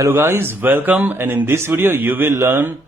Hello guys, welcome, and in this video you will learn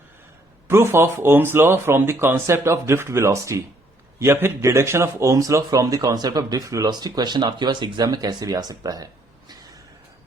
proof of Ohm's law from the concept of drift velocity या फिर deduction of Ohm's law from the concept of drift velocity. Question आपके पास exam में कैसे भी आ सकता है।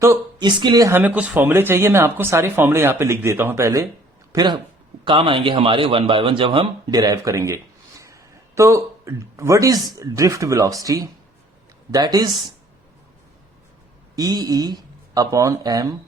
तो इसके लिए हमें कुछ फॉर्मूले चाहिए। मैं आपको सारे फॉर्मूले यहां पे लिख देता हूं पहले, फिर काम आएंगे हमारे वन बाय वन जब हम डिराइव करेंगे। तो what is drift velocity? That is e upon m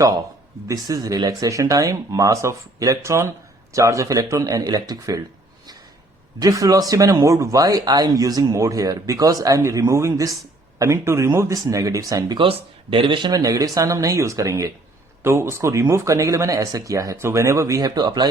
tau. This is relaxation time, mass of electron, charge of electron and electric field. Drift velocity मैंने mode, why I am using mode here? Because I am removing this, I mean to remove this negative sign, because derivation में negative sign हम नहीं use करेंगे, तो उसको remove करने के लिए मैंने ऐसा किया है। So whenever we have to apply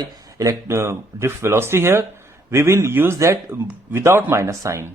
drift velocity here, we will use that without minus sign.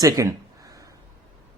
Second,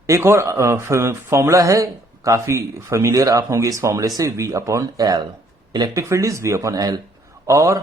एक और फॉर्मूला है, काफी फेमिलियर आप होंगे इस फॉर्मूले से, V upon l. Electric field is V upon l और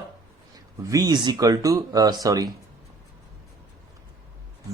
V is equal to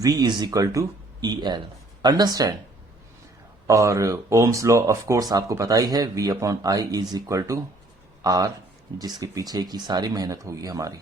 V is equal to e l. Understand? और ओम्स लॉ ऑफ कोर्स आपको पता ही है, V upon I is equal to r, जिसके पीछे की सारी मेहनत होगी हमारी।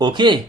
Okay,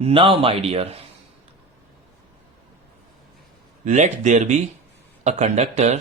now my dear, let there be a conductor,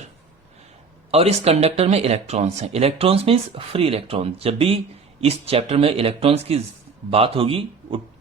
और इस कंडक्टर में इलेक्ट्रॉन्स हैं। Electrons means free electron. जब भी इस चैप्टर में इलेक्ट्रॉन्स की बात होगी,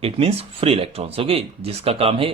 it means free electrons, okay, जिसका काम है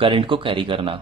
करंट को कैरी करना।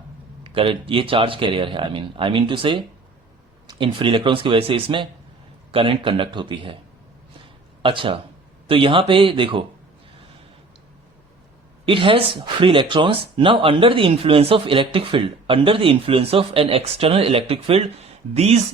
करंट, ये चार्ज कैरियर है। आई मीन टू से इन फ्री इलेक्ट्रॉन्स की वजह से इसमें करंट कंडक्ट होती है। अच्छा, तो यहां पे देखो, it has free electrons. Now under the influence of electric field, under the influence of an external electric field, these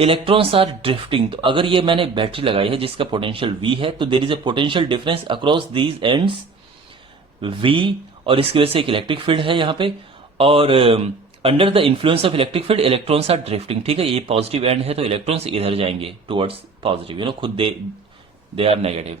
electrons are drifting. तो अगर ये मैंने बैटरी लगाई है जिसका पोटेंशियल V है, तो there is a potential difference across these ends V, और इसकी वजह से एक इलेक्ट्रिक फील्ड है यहाँ पे, और under the influence of electric field electrons are drifting. ठीक है, ये पॉजिटिव एंड है तो इलेक्ट्रॉन्स इधर जाएंगे टुवर्ड्स पॉजिटिव, खुद they are negative.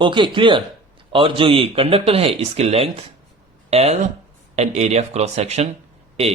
Okay, clear? और जो ये कंडक्टर है, इसकी length L and area of cross section A.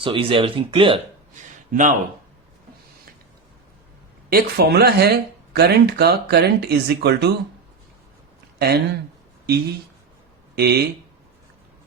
So is everything clear? Now एक फॉर्मूला है करंट का, current is equal to NEA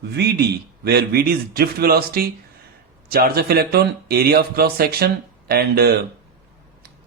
VD, where VD is drift velocity, charge of electron, area of cross section, and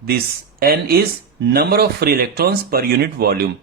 this N is number of free electrons per unit volume.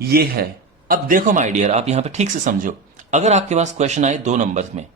ये है। अब देखो my dear, आप यहां पे ठीक से समझो। अगर आपके पास क्वेश्चन आए 2 नंबर्स में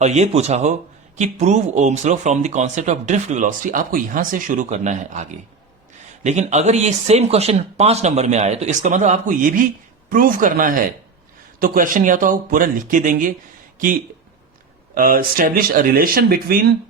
और ये पूछा हो कि prove Ohm's law from the concept of drift velocity, आपको यहां से शुरू करना है आगे। लेकिन अगर ये सेम क्वेश्चन 5 नंबर में आए, तो इसका मतलब आपको ये भी प्रूव करना है। तो क्वेश्चन या तो आप पूरा लिख के देंगे कि establish a relation between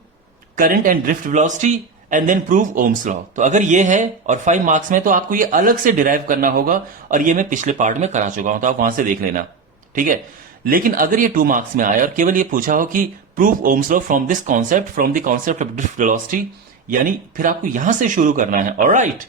current and drift velocity and then prove Ohm's law. तो अगर ये है और 5 मार्क्स में, तो आपको ये अलग से डिराइव करना होगा, और ये मैं पिछले पार्ट में करा चुका हूं, तो आप वहां से देख लेना। ठीक है, लेकिन अगर ये 2 मार्क्स में आया और केवल ये पूछा हो कि prove Ohm's law from this concept, from the concept of drift velocity, यानी फिर आपको यहां से शुरू करना है। ऑलराइट,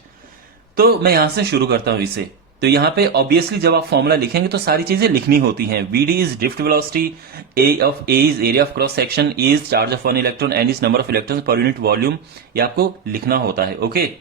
तो मैं यहां से शुरू करता हूं इसे। तो यहां पे ऑब्वियसली जब आप फॉर्मूला लिखेंगे तो सारी चीजें लिखनी होती हैं। VD is drift velocity, A is area of cross section, E is charge of one electron, N is number of electrons per unit volume. ये आपको लिखना होता है। ओके,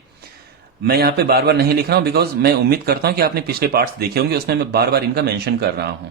मैं यहां पे बार बार नहीं लिख रहा हूं, बिकॉज मैं उम्मीद करता हूं कि आपने पिछले पार्ट्स देखे होंगे, उसमें मैं बार बार इनका मेंशन कर रहा हूं।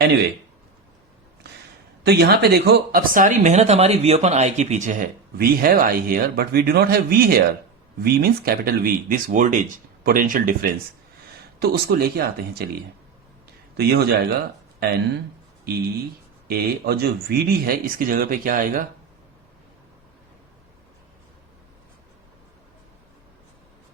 एनीवे, तो यहां पे देखो, अब सारी मेहनत हमारी V अपॉन I के पीछे है। We have I here but we do not have V here. V means capital V, this voltage potential difference. तो उसको लेके आते हैं, चलिए। तो ये हो जाएगा NEA, और जो VD है इसकी जगह पे क्या आएगा?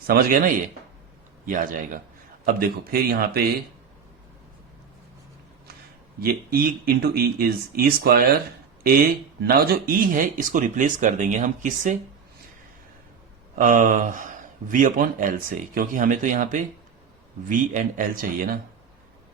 समझ गए ना? ये आ जाएगा। अब देखो, फिर यहां पे ये E into E is E square A। Now जो E है इसको रिप्लेस कर देंगे हम किससे? V अपॉन एल से, क्योंकि हमें तो यहां पे V एंड L चाहिए ना।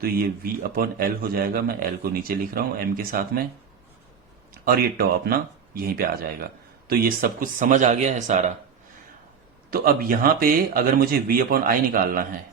तो ये V अपॉन एल हो जाएगा। मैं L को नीचे लिख रहा हूं M के साथ में, और ये टॉ अपना यहीं पे आ जाएगा। तो ये सब कुछ समझ आ गया है सारा। तो अब यहां पे अगर मुझे V अपॉन आई निकालना है,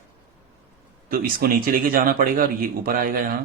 तो इसको नीचे लेके जाना पड़ेगा, और ये ऊपर आएगा यहां,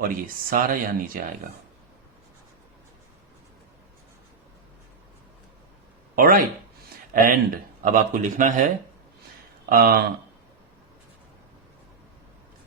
और ये सारा यहां नीचे आएगा। ऑलराइट, एंड अब आपको लिखना है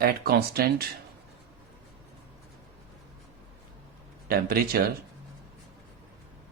एट कांस्टेंट टेम्परेचर,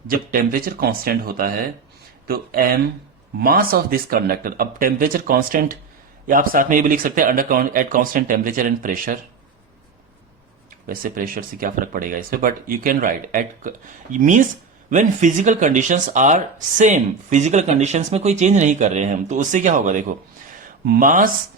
जब टेम्परेचर कांस्टेंट होता है तो m mass of this conductor, अब टेम्परेचर कांस्टेंट या आप साथ में ये भी लिख सकते हैं under at constant temperature and pressure, वैसे प्रेशर से क्या फर्क पड़ेगा इसमें, but you can write at means when physical conditions are same, physical conditions में कोई चेंज नहीं कर रहे हैं हम, तो उससे क्या होगा, देखो मास,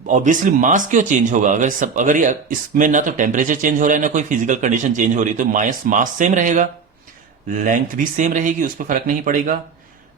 ऑब्वियसली मास क्यों चेंज होगा, अगर ये इसमें ना तो टेम्परेचर चेंज हो रहा है ना कोई फिजिकल कंडीशन चेंज हो रही, तो मास सेम रहेगा, लेंथ भी सेम रहेगी, उस पर फर्क नहीं पड़ेगा,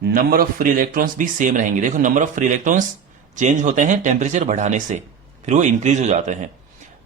नंबर ऑफ फ्री इलेक्ट्रॉन्स भी सेम रहेंगे। देखो number of free electrons change होते हैं टेम्परेचर बढ़ाने से, फिर वो इंक्रीज हो जाते हैं,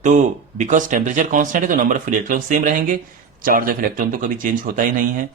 तो बिकॉज टेम्परेचर कांस्टेंट है तो नंबर ऑफ इलेक्ट्रॉन सेम रहेंगे, चार्ज ऑफ इलेक्ट्रॉन तो कभी चेंज होता ही नहीं है।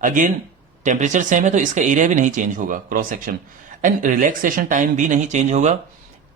अगेन टेम्परेचर सेम है तो इसका एरिया भी नहीं चेंज होगा, cross section, and relaxation time भी नहीं चेंज होगा,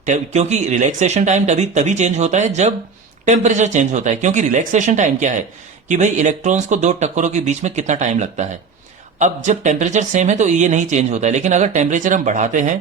क्योंकि रिलैक्सेशन टाइम तभी चेंज होता है जब टेम्परेचर चेंज होता है, क्योंकि रिलैक्सेशन टाइम क्या है कि भाई इलेक्ट्रॉन्स को दो टक्करों के बीच में कितना टाइम लगता है। अब जब टेम्परेचर सेम है तो ये नहीं चेंज होता है, लेकिन अगर टेम्परेचर हम बढ़ाते हैं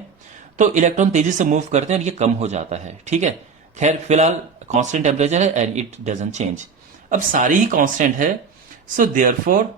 तो इलेक्ट्रॉन तेजी से मूव करते हैं और ये कम हो जाता है, ठीक है। खैर फिलहाल कांस्टेंट टेम्परेचर है एंड इट डजंट चेंज। अब सारी ही कांस्टेंट है, so therefore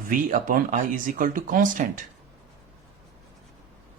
V upon I is equal to constant,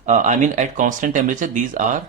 I mean at constant temperature these are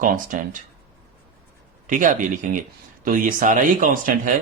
constant, ठीक है। आप ये लिखेंगे तो ये सारा ही कांस्टेंट है,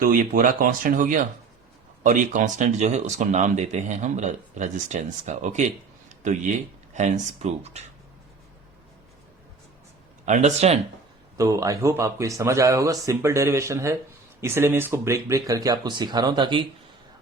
तो ये पूरा कांस्टेंट हो गया, और ये कांस्टेंट जो है उसको नाम देते हैं हम रेजिस्टेंस का, ओके। तो ये हेंस प्रूव्ड, अंडरस्टैंड। तो आई होप आपको ये समझ आया होगा, सिंपल डेरिवेशन है, इसलिए मैं इसको ब्रेक करके आपको सिखा रहा हूं ताकि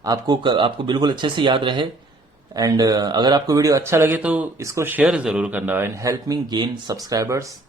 आपको बिल्कुल अच्छे से याद रहे। एंड अगर आपको वीडियो अच्छा लगे तो इसको शेयर जरूर करना and help me gain subscribers.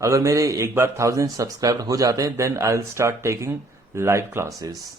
अगर मेरे एक बार 1000 सब्सक्राइबर हो जाते हैं then I will start taking live classes.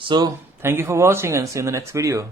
So thank you for watching and see you in the next video.